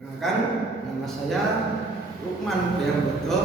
Perkenalkan, nama saya Lukman Bayambodo,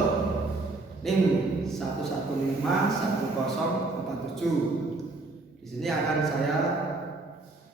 NIM 1151047. Di sini akan saya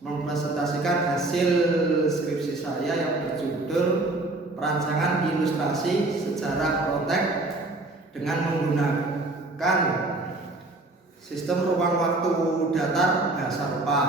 mempresentasikan hasil skripsi saya yang berjudul Perancangan Ilustrasi Sejarah Rontek dengan menggunakan sistem ruang waktu datar bahasa Rupa.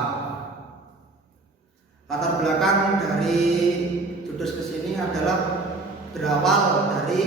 Latar belakang dari judul skripsi ini adalah berawal dari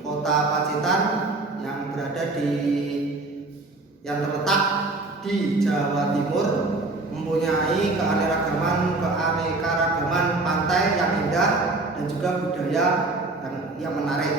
kota Pacitan yang terletak di Jawa Timur, mempunyai keanekaragaman pantai yang indah dan juga budaya yang menarik.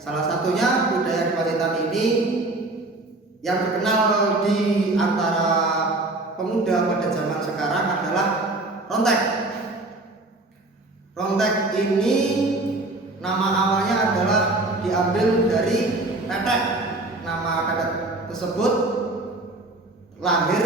Salah satunya budaya di Pacitan ini yang terkenal di antara pemuda pada zaman sekarang adalah rontek. Rontek ini nama awalnya adalah diambil dari tetek. Nama tetek tersebut lahir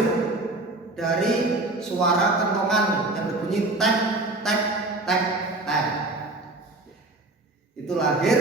dari suara kentongan yang berbunyi tek tek tek tek. Itu lahir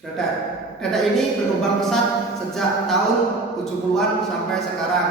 tetek. Tetek ini berkembang pesat sejak tahun 70-an sampai sekarang.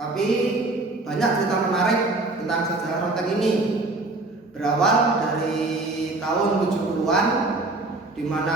Tapi banyak cerita menarik tentang sejarah rontek ini. Berawal dari tahun 70-an, di mana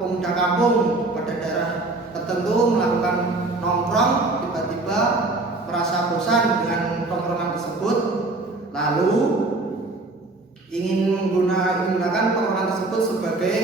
pemuda kampung pada daerah tertentu melakukan nongkrong, tiba-tiba merasa bosan dengan tongkrongan tersebut, lalu ingin menggunakan tongkrongan tersebut sebagai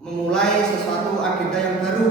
memulai sesuatu agenda yang baru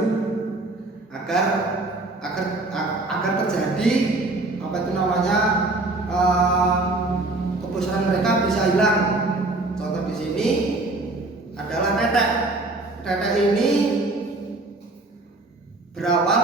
agar terjadi kebosanan mereka bisa hilang. Contoh di sini adalah tetek. Tetek ini berawal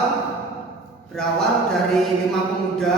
dari 5 pemuda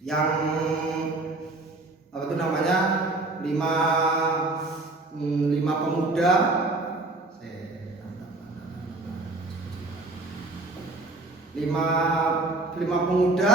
yang lima pemuda lima pemuda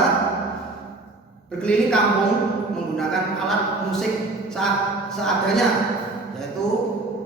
berkeliling kampung menggunakan alat musik seadanya, yaitu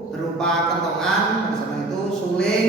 berupa kentongan, pada zaman itu suling,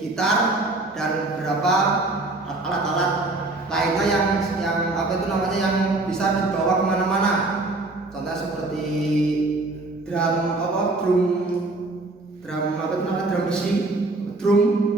gitar, dan beberapa alat-alat lainnya yang bisa dibawa kemana-mana. Contohnya seperti drum besi, drum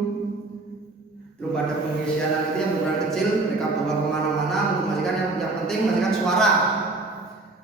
pada pengisian itu yang berukuran kecil, mereka bawa kemana-mana untuk memastikan yang penting memastikan suara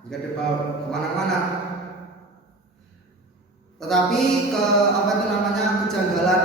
jika dibawa kemana-mana. Tetapi kejanggalan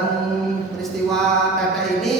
peristiwa tetek ini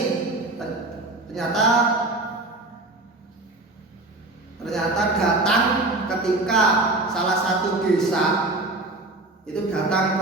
ternyata datang ketika salah satu desa itu datang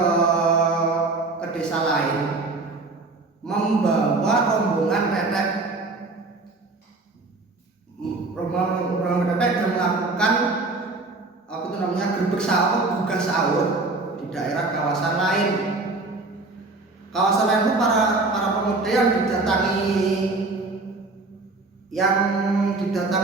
ke desa lain membawa rombongan tetek dan melakukan gerbek sahur, gugah sahur di daerah kawasan lain. Kawasan lain itu para pemuda yang didatangi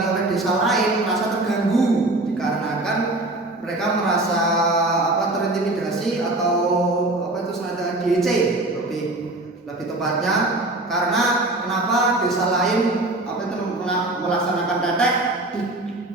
oleh desa lain merasa terganggu dikarenakan mereka merasa terintimidasi atau senada DC lebih tepatnya, karena kenapa desa lain melaksanakan tetek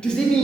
di sini,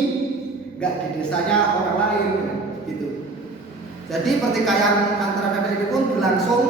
enggak di desanya orang lain gitu. Jadi pertikaian antara tetek ini pun berlangsung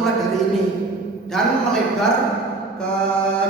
mulai dari ini dan melebar ke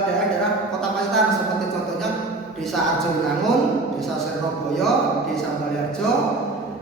daerah-daerah kota Pacitan, seperti contohnya Desa Arjowinangun, Desa Sirnoboyo, Desa Baliarjo,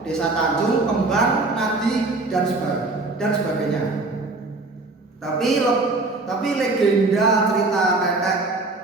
Desa Tanjung, Kembang, Nadi, dan sebagainya. Tapi legenda cerita tetek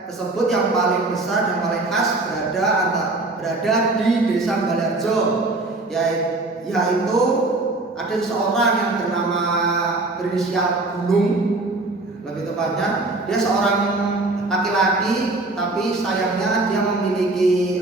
tersebut yang paling besar dan paling khas berada di Desa Baliarjo, yaitu ada seorang yang berinisial Gunung. Lebih tepatnya dia seorang laki-laki, tapi sayangnya dia memiliki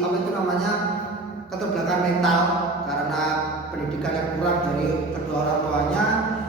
keterbelakangan mental karena pendidikan yang kurang dari kedua orang tuanya.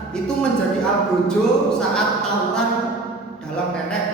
Itu menjadi algojo saat tawuran dalam tetek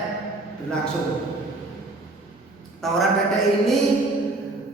berlangsung. Tawuran tetek ini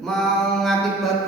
mengakibat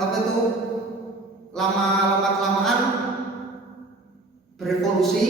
lama kelamaan berevolusi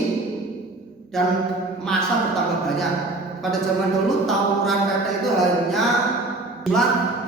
dan masa bertambah banyak. Pada zaman dulu tawuran tetek itu hanya jumlah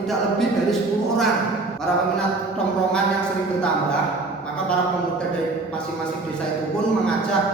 tidak lebih dari 10 orang. Para peminat tongkrongan yang sering bertambah, maka para pemuda dari masing-masing desa itu pun mengajak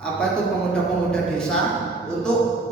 pemuda-pemuda desa untuk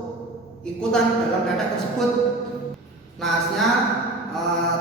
ikutan dalam tetek tersebut. Nahasnya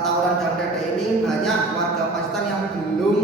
tawuran dalam tetek ini banyak warga Pacitan yang belum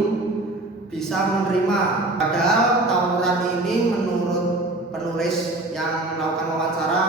bisa menerima. Padahal tawuran ini menurut penulis yang melakukan wawancara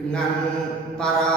dengan para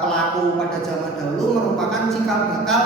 pelaku pada zaman dahulu merupakan cikal bakal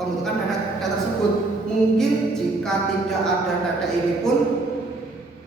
pembentukan tetek tersebut. Mungkin jika tidak ada tetek ini pun,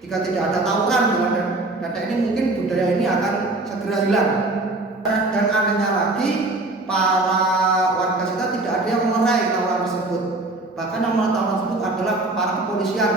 jika tidak ada tawuran dalam tetek ini, mungkin budaya ini akan segera hilang. Dan anehnya lagi, para warga kita tidak ada yang melerai tawuran tersebut. Bahkan yang melerai tawuran tersebut adalah para kepolisian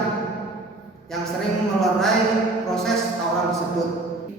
yang sering melerai proses tawuran tersebut.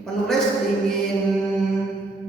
Penulis ingin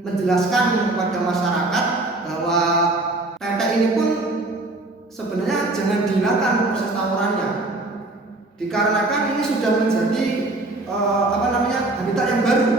menjelaskan kepada masyarakat bahwa tetek ini pun sebenarnya jangan dihilangkan proses tawurannya, dikarenakan ini sudah menjadi habitat yang baru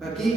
bagi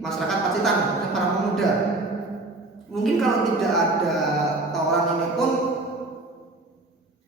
masyarakat Pacitan, para pemuda. Mungkin kalau tidak ada tawuran ini pun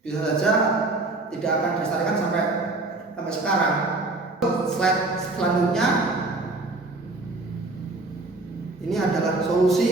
bisa saja tidak akan dilestarikan sampai sekarang. Slide selanjutnya, ini adalah solusi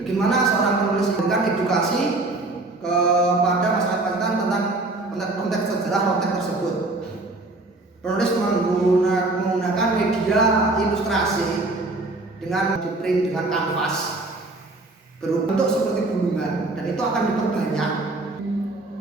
bagaimana seorang penulis memberikan edukasi kepada masyarakat Pacitan tentang konteks sejarah rontek tersebut. Penulis menggunakan media ilustrasi dengan diprint dengan kanvas berbentuk seperti gunungan, dan itu akan diperbanyak,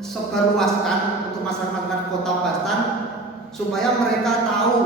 sebarluaskan untuk masyarakat kota Pacitan supaya mereka tahu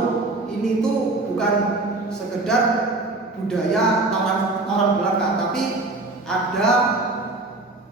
ini tuh bukan sekedar budaya tawuran belaka, tapi ada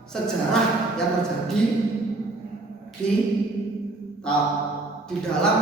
sejarah yang terjadi di dalam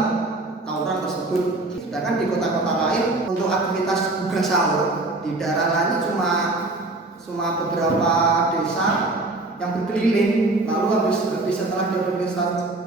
tawuran tersebut. Sedangkan di kota-kota lain untuk aktivitas buka sahur, di daerah lain cuma beberapa desa yang berkeliling, lalu habis setelah berkeliling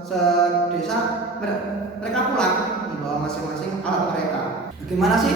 sedesa mereka pulang membawa masing-masing alat mereka. Bagaimana sih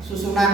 susunan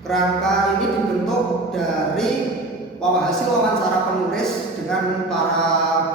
kerangka ini? Dibentuk dari hasil wawancara penulis dengan para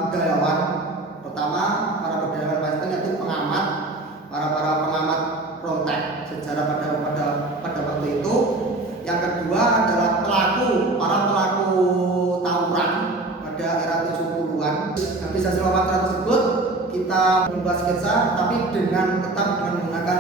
budayawan. Pertama, para budayawan Pacitan, yaitu pengamat, para pengamat rontek sejarah pada waktu itu. Yang kedua adalah para pelaku tawuran pada era 70-an. Habis hasil wawancara tersebut, kita membuat sketsa, tapi tetap dengan menggunakan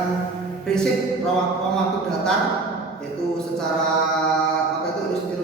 prinsip ruang waktu datar, yaitu secara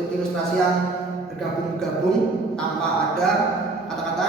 ilustrasi yang bergabung tanpa ada kata-kata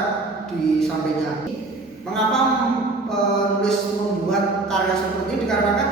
di sampingnya. Mengapa penulis membuat karya seperti ini? Dikarenakan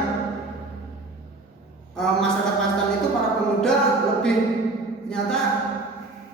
masyarakat Pacitan itu, para pemuda ternyata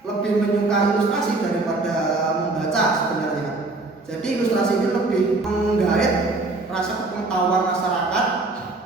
lebih menyukai ilustrasi daripada membaca sebenarnya. Jadi ilustrasi ini lebih menggait rasa pengetahuan masyarakat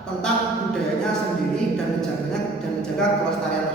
tentang budayanya sendiri dan menjaga kelestarian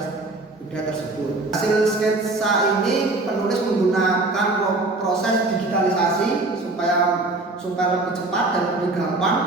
budaya tersebut. Hasil sketsa ini penulis menggunakan proses digitalisasi supaya lebih cepat dan lebih gampang.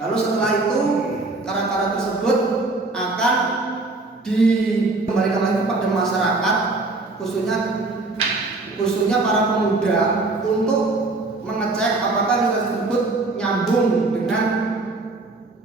Lalu setelah itu karya-karya tersebut akan dikembalikan lagi kepada masyarakat, khususnya para pemuda, untuk mengecek apakah ilustrasi tersebut nyambung dengan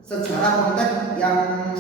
sejarah konteks yang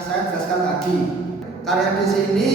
saya jelaskan tadi. Karya di sini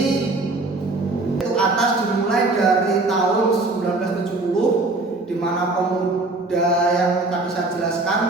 itu dimulai dari tahun 1970, di mana pemuda yang tadi saya jelaskan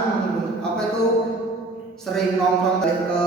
sering nongkrong ke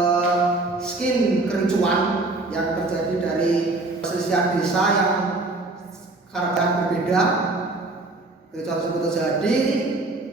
skin kericuan yang terjadi dari perselisihan desa yang karakter berbeda. Kericuan tersebut terjadi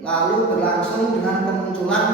lalu berlangsung dengan pemunculan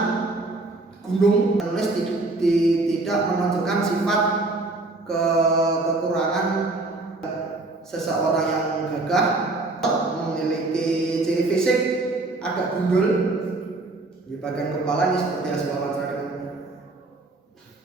gunung. Penulis tidak menunjukkan sifat kekurangan seseorang yang gagah, memiliki ciri fisik agak gundul di bagian kepala, ini seperti hasil wawancara dengan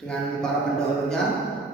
dengan para pendahulunya.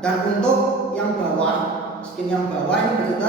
Dan untuk yang bawah, skin yang bawah ini bercerita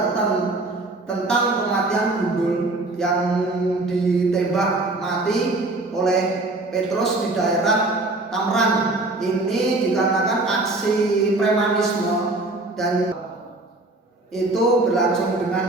tentang kematian Gundul yang ditembak mati oleh Petrus di daerah Tamran. Ini dikarenakan aksi premanisme, dan itu berlangsung dengan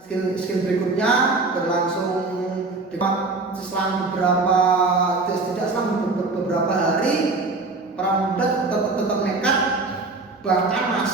skin berikutnya berlangsung selang beberapa hari. Para pemuda tetap nekat, bahkan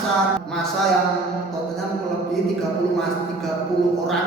masa yang totalnya melebihi 30 orang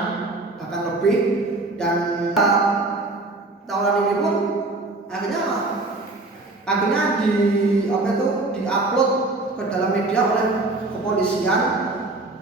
bahkan lebih. Dan tawuran ini pun akhirnya diupload ke dalam media oleh kepolisian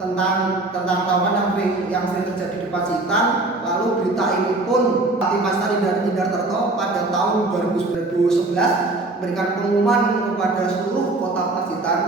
tentang tawuran yang sering terjadi di Pacitan. Lalu berita ini pun Mas Indar Terto pada tahun 2011 memberikan pengumuman kepada seluruh kota Pacitan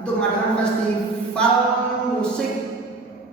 untuk mengadakan festival musik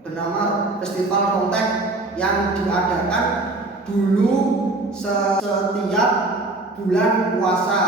bernama Festival Rontek yang diadakan dulu setiap bulan puasa.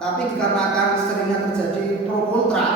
Tapi dikarenakan seringnya terjadi pro kontra,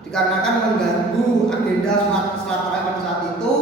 dikarenakan mengganggu agenda sholat tarawih pada saat itu,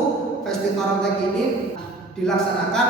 Festival Rontek ini dilaksanakan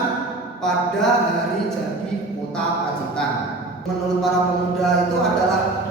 pada hari jadi kota Pacitan. Menurut para pemuda itu adalah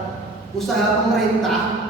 usaha pemerintah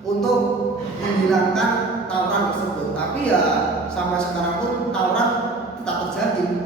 untuk menghilangkan tawuran tersebut. Tapi ya sampai sekarang pun tawuran tetap terjadi,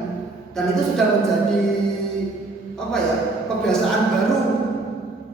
dan itu sudah menjadi kebiasaan baru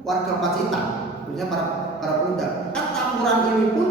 warga Pacitan, khususnya para pemuda. Tawuran ini pun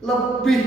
lebih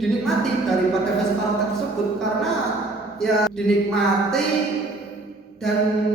dinikmati daripada festival tersebut, karena ya dinikmati dan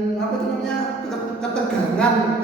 ketegangan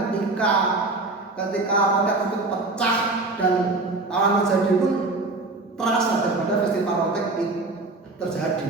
ketika rotek itu pecah dan lawan terjadi pun terasa daripada festival rotek itu terjadi.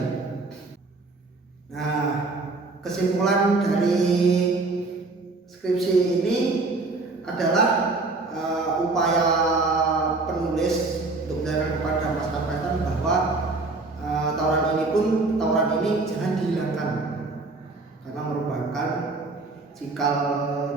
Nah, kesimpulan dari skripsi ini adalah upaya penulis untuk menjelaskan kepada masyarakat Pacitan bahwa tawuran ini jangan dihilangkan, karena merupakan cikal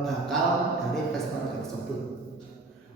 bakal dari festival tersebut.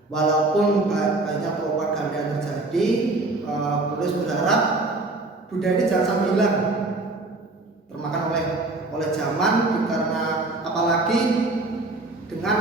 Walaupun banyak propaganda yang terjadi, penulis berharap budaya ini jangan sampai hilang, termakan oleh zaman, karena apalagi dengan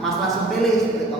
masalah sepele seperti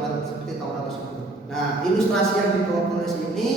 tawuran tersebut. Nah, ilustrasi yang dibawa penulis ini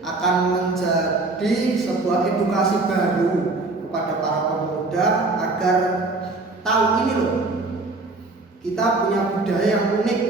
akan menjadi sebuah edukasi baru kepada para pemuda agar tahu ini loh, kita punya budaya yang unik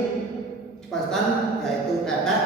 di Pacitan, yaitu tetek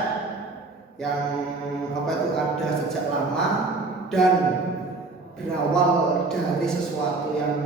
yang ada sejak lama dan berawal dari sesuatu yang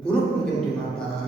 buruk mungkin di mata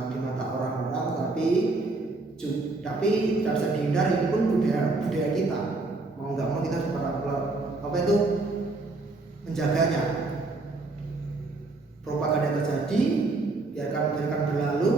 orang-orang, tapi tidak bisa dihindari, itu pun budaya kita. Mau nggak mau kita menjaganya. Propaganda terjadi, biarkan berlalu,